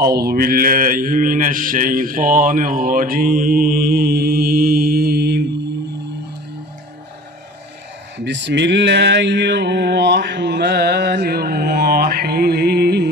أعوذ بالله من الشيطان الرجيم. بسم الله الرحمن الرحيم.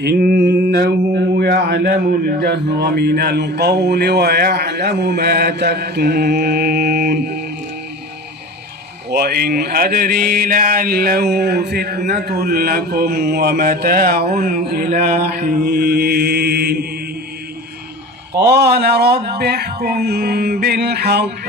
إنه يعلم الجهر من القول ويعلم ما تكتمون. وإن أدري لعله فتنة لكم ومتاع إلى حين. قال رب احكم بالحق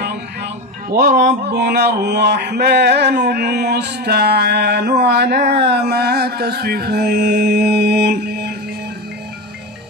وربنا الرحمن المستعان على ما تصفون.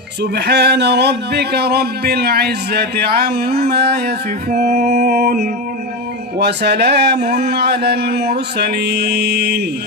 سبحان ربك رب العزة عما يصفون وسلام على المرسلين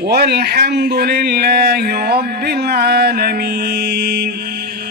والحمد لله رب العالمين.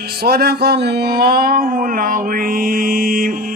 صدق الله العظيم.